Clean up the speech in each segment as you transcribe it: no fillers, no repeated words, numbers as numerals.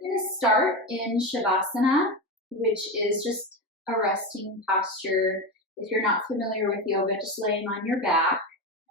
We're going to start in Shavasana, which is just a resting posture. If you're not familiar with yoga, just laying on your back.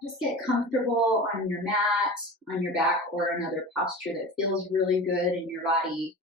Just get comfortable on your mat, on your back, or another posture that feels really good in your body.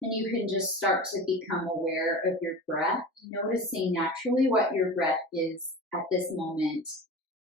And you can just start to become aware of your breath, noticing naturally what your breath is at this moment.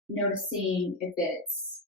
Noticing if it's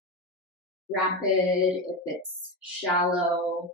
rapid, if it's shallow.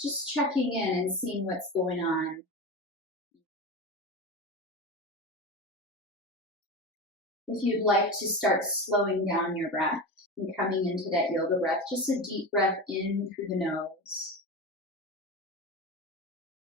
Just checking in and seeing what's going on. If you'd like to start slowing down your breath and coming into that yoga breath, just a deep breath in through the nose.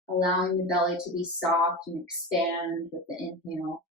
Allowing the belly to be soft and expand with the inhale.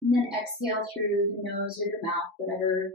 And then exhale through the nose or the mouth, whatever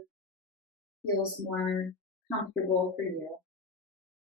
feels more comfortable for you.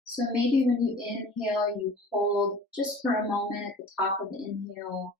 So maybe when you inhale, you hold just for a moment at the top of the inhale,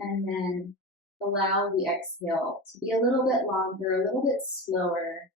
and then allow the exhale to be a little bit longer, a little bit slower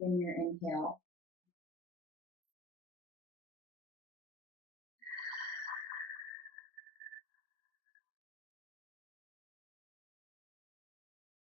than your inhale.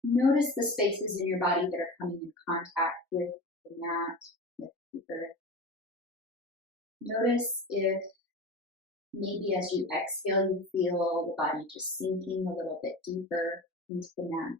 Notice the spaces in your body that are coming in contact with the mat, with the earth. Notice if maybe as you exhale, you feel the body just sinking a little bit deeper into the mat.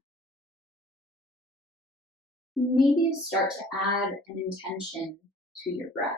Maybe you start to add an intention to your breath.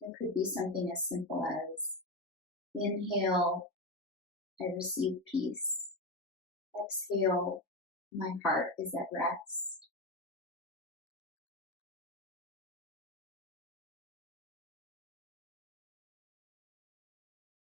It could be something as simple as, inhale, I receive peace. Exhale, my heart is at rest.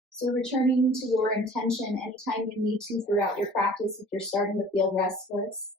So returning to your intention anytime you need to throughout your practice if you're starting to feel restless.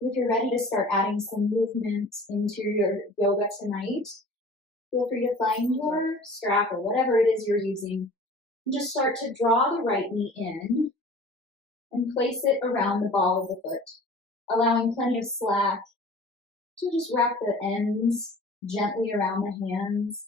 If you're ready to start adding some movement into your yoga tonight, feel free to find your strap or whatever it is you're using. And just start to draw the right knee in and place it around the ball of the foot, allowing plenty of slack to just wrap the ends gently around the hands.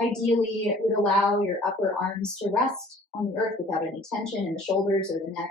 Ideally, it would allow your upper arms to rest on the earth without any tension in the shoulders or the neck.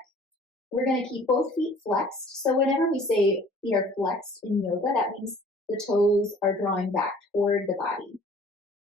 We're going to keep both feet flexed. So whenever we say feet are flexed in yoga, that means the toes are drawing back toward the body.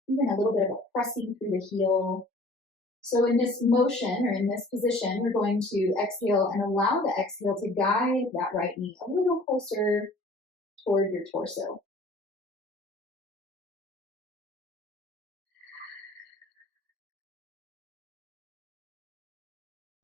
Even a little bit of a pressing through the heel. So in this motion or in this position, we're going to exhale and allow the exhale to guide that right knee a little closer toward your torso.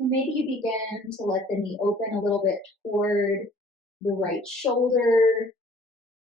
And maybe you begin to let the knee open a little bit toward the right shoulder.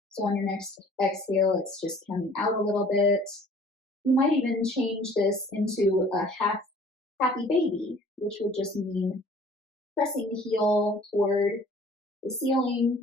So on your next exhale, it's just coming out a little bit. You might even change this into a half happy baby, which would just mean pressing the heel toward the ceiling,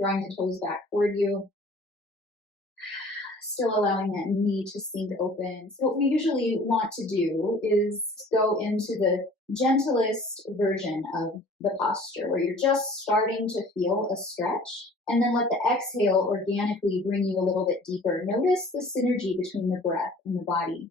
drawing the toes back toward you, still allowing that knee to sink open. So what we usually want to do is go into the gentlest version of the posture where you're just starting to feel a stretch, and then let the exhale organically bring you a little bit deeper. Notice the synergy between the breath and the body.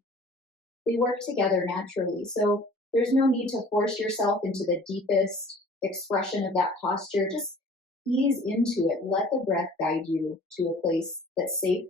They work together naturally. So there's no need to force yourself into the deepest expression of that posture. Just ease into it. Let the breath guide you to a place that's safe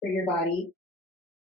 for your body.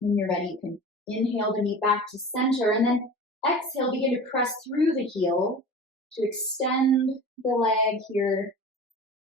When you're ready, you can inhale the knee back to center, and then exhale, begin to press through the heel to extend the leg here.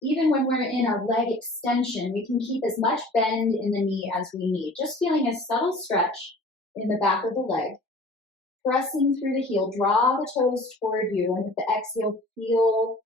Even when we're in a leg extension, we can keep as much bend in the knee as we need. Just feeling a subtle stretch in the back of the leg. Pressing through the heel, draw the toes toward you, and with the exhale, feel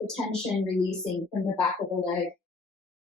the tension releasing from the back of the leg.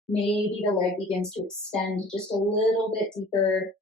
Maybe the leg begins to extend just a little bit deeper.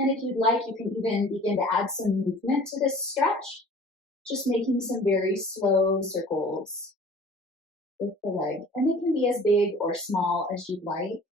And if you'd like, you can even begin to add some movement to this stretch, just making some very slow circles with the leg. And they can be as big or small as you'd like.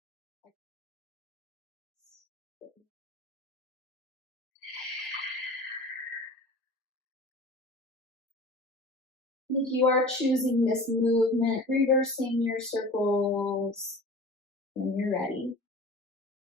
If you are choosing this movement, reversing your circles when you're ready,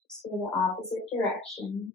just go the opposite direction.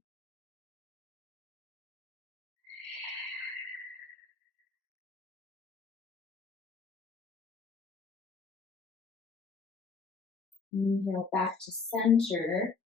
Inhale back to center,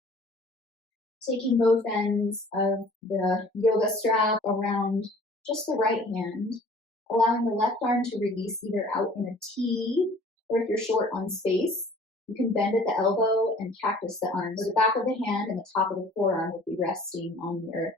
taking both ends of the yoga strap around just the right hand, allowing the left arm to release either out in a T, or if you're short on space, you can bend at the elbow and cactus the arm. So the back of the hand and the top of the forearm would be resting on the earth.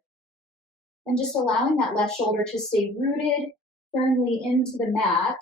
And just allowing that left shoulder to stay rooted firmly into the mat.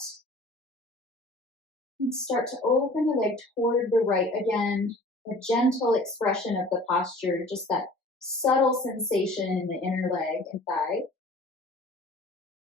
And start to open the leg toward the right. Again, a gentle expression of the posture, just that subtle sensation in the inner leg and thigh.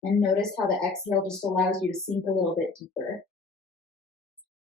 And notice how the exhale just allows you to sink a little bit deeper.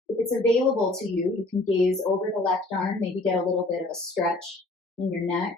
If it's available to you, you can gaze over the left arm, maybe get a little bit of a stretch in your neck.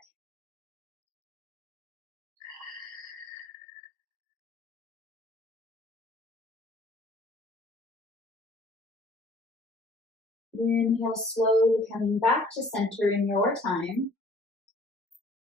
Inhale, slowly coming back to center in your time.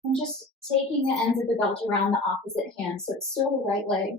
And just taking the ends of the belt around the opposite hand. So it's still the right leg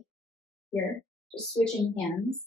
here, just switching hands.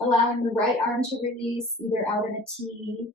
Allowing the right arm to release either out in a T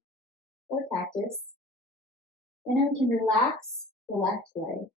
or cactus. And then we can relax the left leg.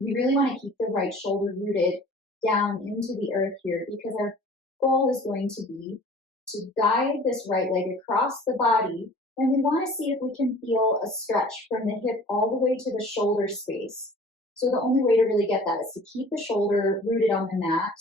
We really want to keep the right shoulder rooted down into the earth here, because our goal is going to be to guide this right leg across the body. And we want to see if we can feel a stretch from the hip all the way to the shoulder space. So the only way to really get that is to keep the shoulder rooted on the mat.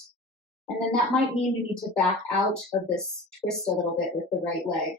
And then that might mean you need to back out of this twist a little bit with the right leg.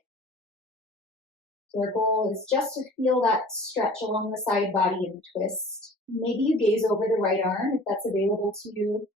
So our goal is just to feel that stretch along the side body in the twist. Maybe you gaze over the right arm if that's available to you.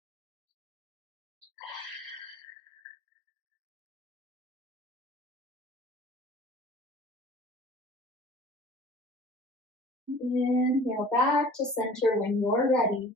Inhale back to center when you're ready.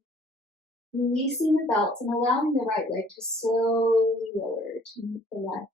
Releasing the belt and allowing the right leg to slowly lower to meet the left.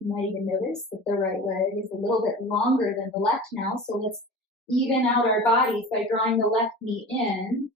You might even notice that the right leg is a little bit longer than the left now, so let's even out our bodies by drawing the left knee in,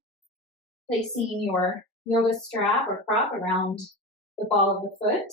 placing your yoga strap or prop around the ball of the foot,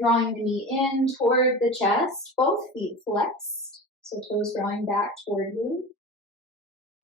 drawing the knee in toward the chest, both feet flexed, so toes drawing back toward you.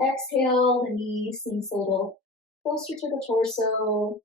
Exhale, the knee sinks a little closer to the torso.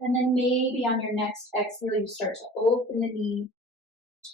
And then maybe on your next exhale, you start to open the knee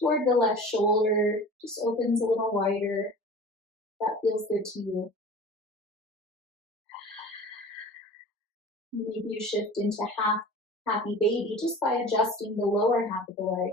toward the left shoulder, just opens a little wider. That feels good to you. Maybe you shift into half happy baby just by adjusting the lower half of the leg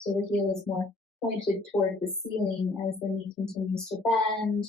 so the heel is more pointed toward the ceiling as the knee continues to bend.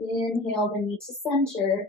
Inhale the knee to center.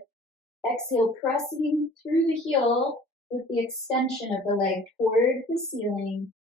Exhale, pressing through the heel with the extension of the leg toward the ceiling.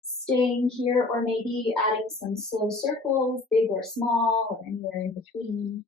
Staying here, or maybe adding some slow circles, big or small, or anywhere in between.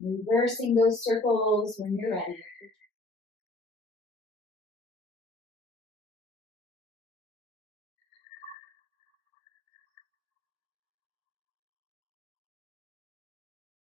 Reversing those circles when you're ready.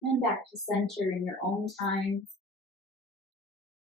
And back to center in your own time.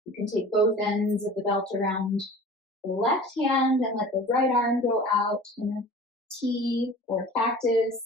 You can take both ends of the belt around the left hand and let the right arm go out in a T or cactus.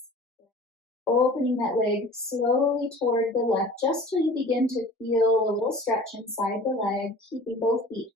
Opening that leg slowly toward the left, just till you begin to feel a little stretch inside the leg, keeping both feet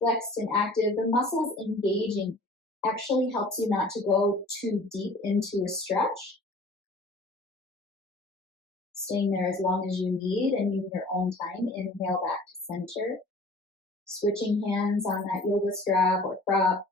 flexed and active. The muscles engaging actually helps you not to go too deep into a stretch. Staying there as long as you need and in your own time. Inhale back to center. Switching hands on that yoga strap or prop,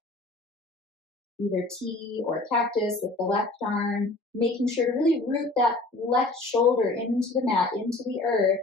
either T or cactus with the left arm, making sure to really root that left shoulder into the mat, into the earth,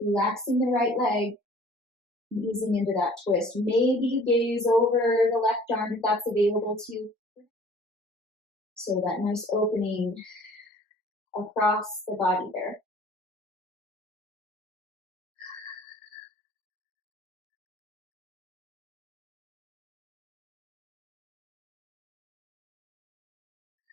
relaxing the right leg, easing into that twist. Maybe you gaze over the left arm if that's available to you. So that nice opening across the body there.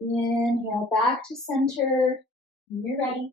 Inhale back to center. When you're ready,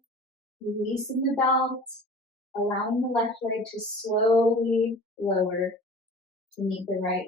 releasing the belt, allowing the left leg to slowly lower to meet the right.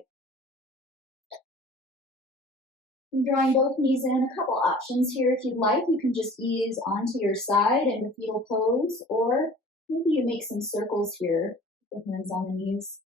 And drawing both knees in, a couple options here. If you'd like, you can just ease onto your side into fetal pose, or maybe you make some circles here with hands on the knees.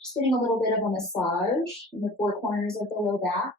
Just getting a little bit of a massage in the four corners of the low back.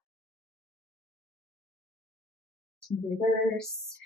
Reverse.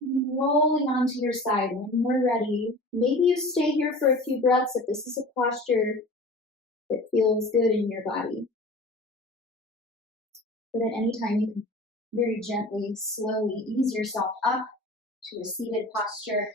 Rolling onto your side when we're ready. Maybe you stay here for a few breaths if this is a posture that feels good in your body. But at any time, you can very gently, slowly ease yourself up to a seated posture.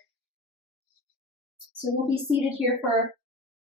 So we'll be seated here for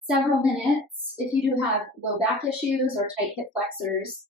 several minutes. If you do have low back issues or tight hip flexors,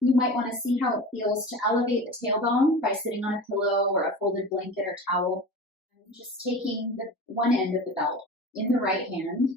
you might want to see how it feels to elevate the tailbone by sitting on a pillow or a folded blanket or towel. And just taking the one end of the belt in the right hand,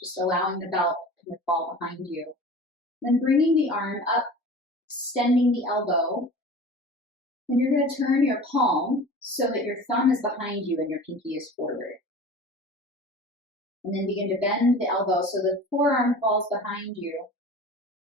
just allowing the belt to fall behind you. Then bringing the arm up, extending the elbow, and you're going to turn your palm so that your thumb is behind you and your pinky is forward. And then begin to bend the elbow so the forearm falls behind you.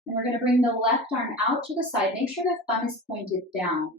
And we're going to bring the left arm out to the side. Make sure the thumb is pointed down.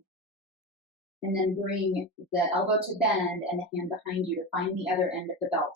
And then bring the elbow to bend and the hand behind you to find the other end of the belt.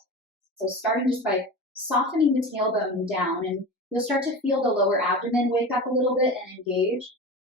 So starting just by softening the tailbone down, and you'll start to feel the lower abdomen wake up a little bit and engage.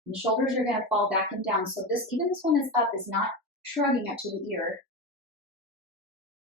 And the shoulders are going to fall back and down. So even this one that's up is not shrugging up to the ear.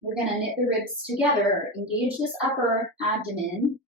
We're going to knit the ribs together, engage this upper abdomen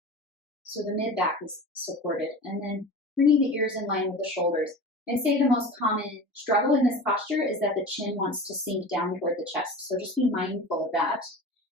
so the mid-back is supported, and then bringing the ears in line with the shoulders. I'd say the most common struggle in this posture is that the chin wants to sink down toward the chest, so just be mindful of that.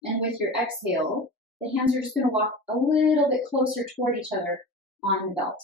And with your exhale, the hands are just going to walk a little bit closer toward each other on the belt.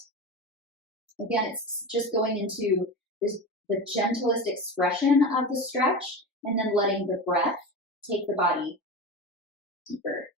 Again, it's just going into the gentlest expression of the stretch, and then letting the breath take the body deeper.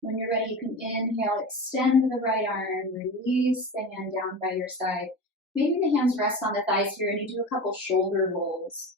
When you're ready, you can inhale, extend the right arm, release the hand down by your side. Maybe the hands rest on the thighs here and you do a couple shoulder rolls.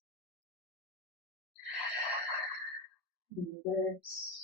Reverse.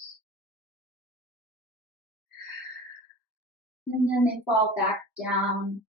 And then they fall back down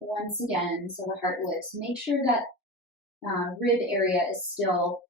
once again, so the heart lifts. Make sure that rib area is still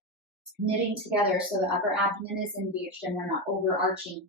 knitting together so the upper abdomen is engaged and we're not overarching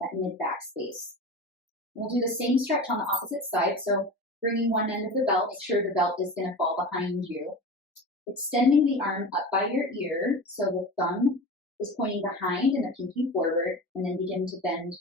that mid-back space. We'll do the same stretch on the opposite side. So bringing one end of the belt, make sure the belt is going to fall behind you. Extending the arm up by your ear so the thumb is pointing behind and the pinky forward, and then begin to bend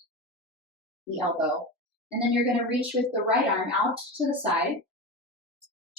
the elbow. And then you're going to reach with the right arm out to the side,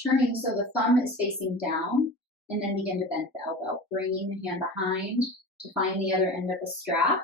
turning so the thumb is facing down, and then begin to bend the elbow, bringing the hand behind to find the other end of the strap,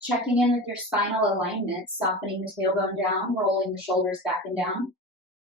checking in with your spinal alignment, softening the tailbone down, rolling the shoulders back and down,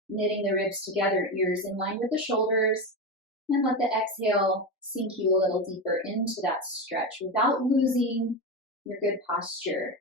knitting the ribs together, ears in line with the shoulders, and let the exhale sink you a little deeper into that stretch without losing your good posture.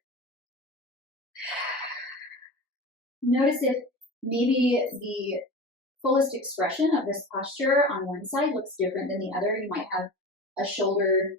Notice if maybe the fullest expression of this posture on one side looks different than the other. You might have a shoulder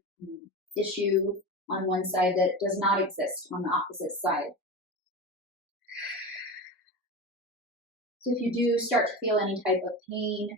issue on one side that does not exist on the opposite side. So if you do start to feel any type of pain,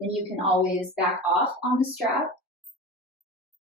then you can always back off on the strap,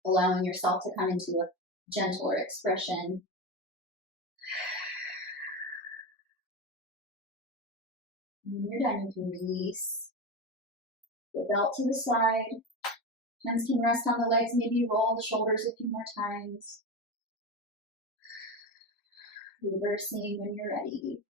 allowing yourself to come into a gentler expression. And when you're done, you can release the belt to the side. Hands can rest on the legs, maybe roll the shoulders a few more times. Reversing when you're ready.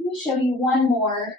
Let me show you one more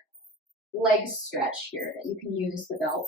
leg stretch here that you can use the belt.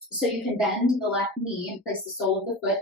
So you can bend the left knee and place the sole of the foot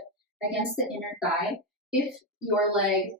against the inner thigh. If your leg,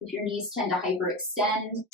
if your knees tend to hyperextend,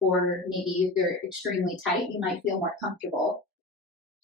or maybe if they're extremely tight, you might feel more comfortable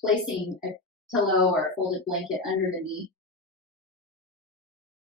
placing a pillow or a folded blanket under the knee.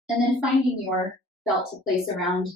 And then finding your belt to place around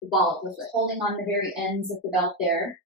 the ball of the foot, holding on the very ends of the belt there.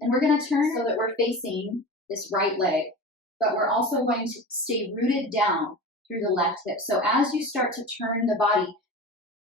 And we're going to turn so that we're facing this right leg, but we're also going to stay rooted down through the left hip. So as you start to turn the body,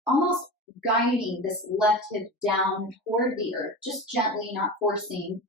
almost guiding this left hip down toward the earth, just gently, not forcing.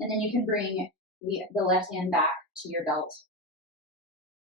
And then you can bring the left hand back to your belt.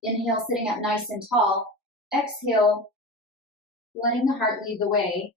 Inhale, sitting up nice and tall. Exhale, letting the heart lead the way.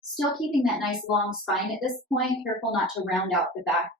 Still keeping that nice long spine at this point. Careful not to round out the back.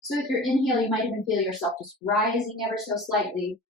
So if you're inhale, you might even feel yourself just rising ever so slightly,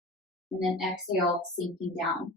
and then exhale, sinking down.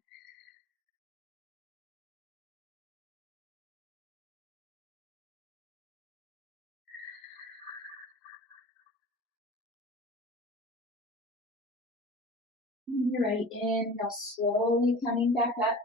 When you're ready, inhale, slowly coming back up.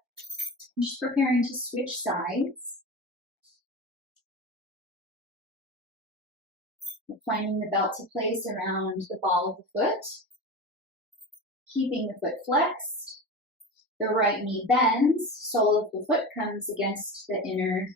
I'm just preparing to switch sides. Finding the belt to place around the ball of the foot. Keeping the foot flexed. The right knee bends, sole of the foot comes against the inner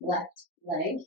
left leg.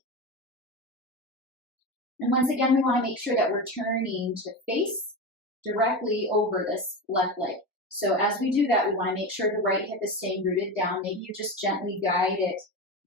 And once again, we want to make sure that we're turning to face directly over this left leg. So as we do that, we want to make sure the right hip is staying rooted down. Maybe you just gently guide it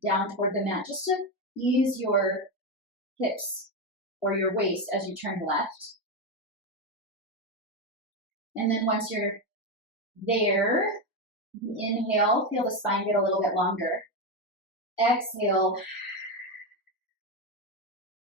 down toward the mat, just to ease your hips or your waist as you turn left. And then once you're there, inhale, feel the spine get a little bit longer. Exhale,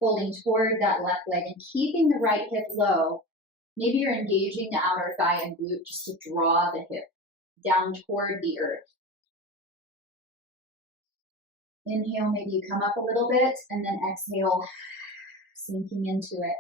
folding toward that left leg and keeping the right hip low. Maybe you're engaging the outer thigh and glute just to draw the hip down toward the earth. Inhale, maybe you come up a little bit, and then exhale, sinking into it.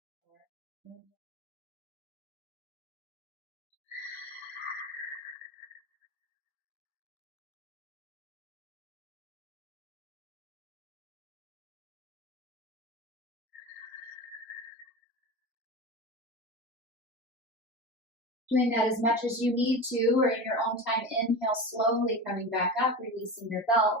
Doing that as much as you need to, or in your own time. Inhale, slowly coming back up, releasing your belt,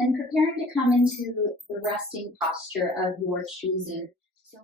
and preparing to come into the resting posture of your choosing. So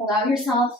allow yourself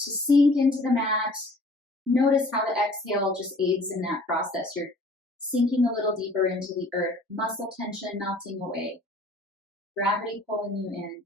to sink into the mat. Notice how the exhale just aids in that process. You're sinking a little deeper into the earth, muscle tension melting away, gravity pulling you in.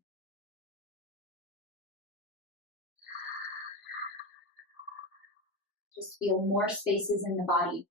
Just feel more spaces in the body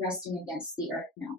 resting against the earth now.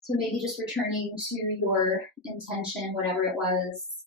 So maybe just returning to your intention, whatever it was.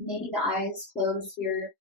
Maybe the eyes closed here.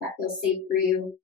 That feels safe for you.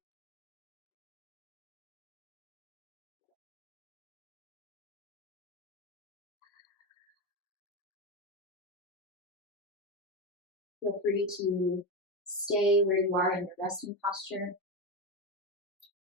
Feel free to stay where you are in your resting posture,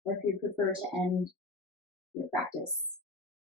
or if you prefer to end your practice.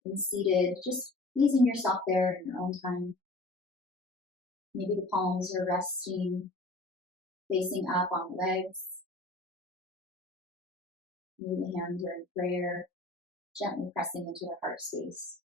And seated, just easing yourself there in your own time. Maybe the palms are resting, facing up on the legs. Maybe the hands are in prayer, gently pressing into the heart space.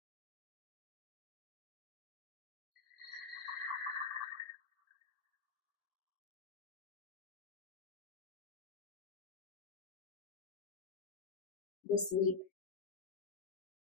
This week,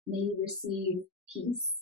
may you receive peace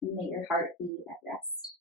and may your heart be at rest.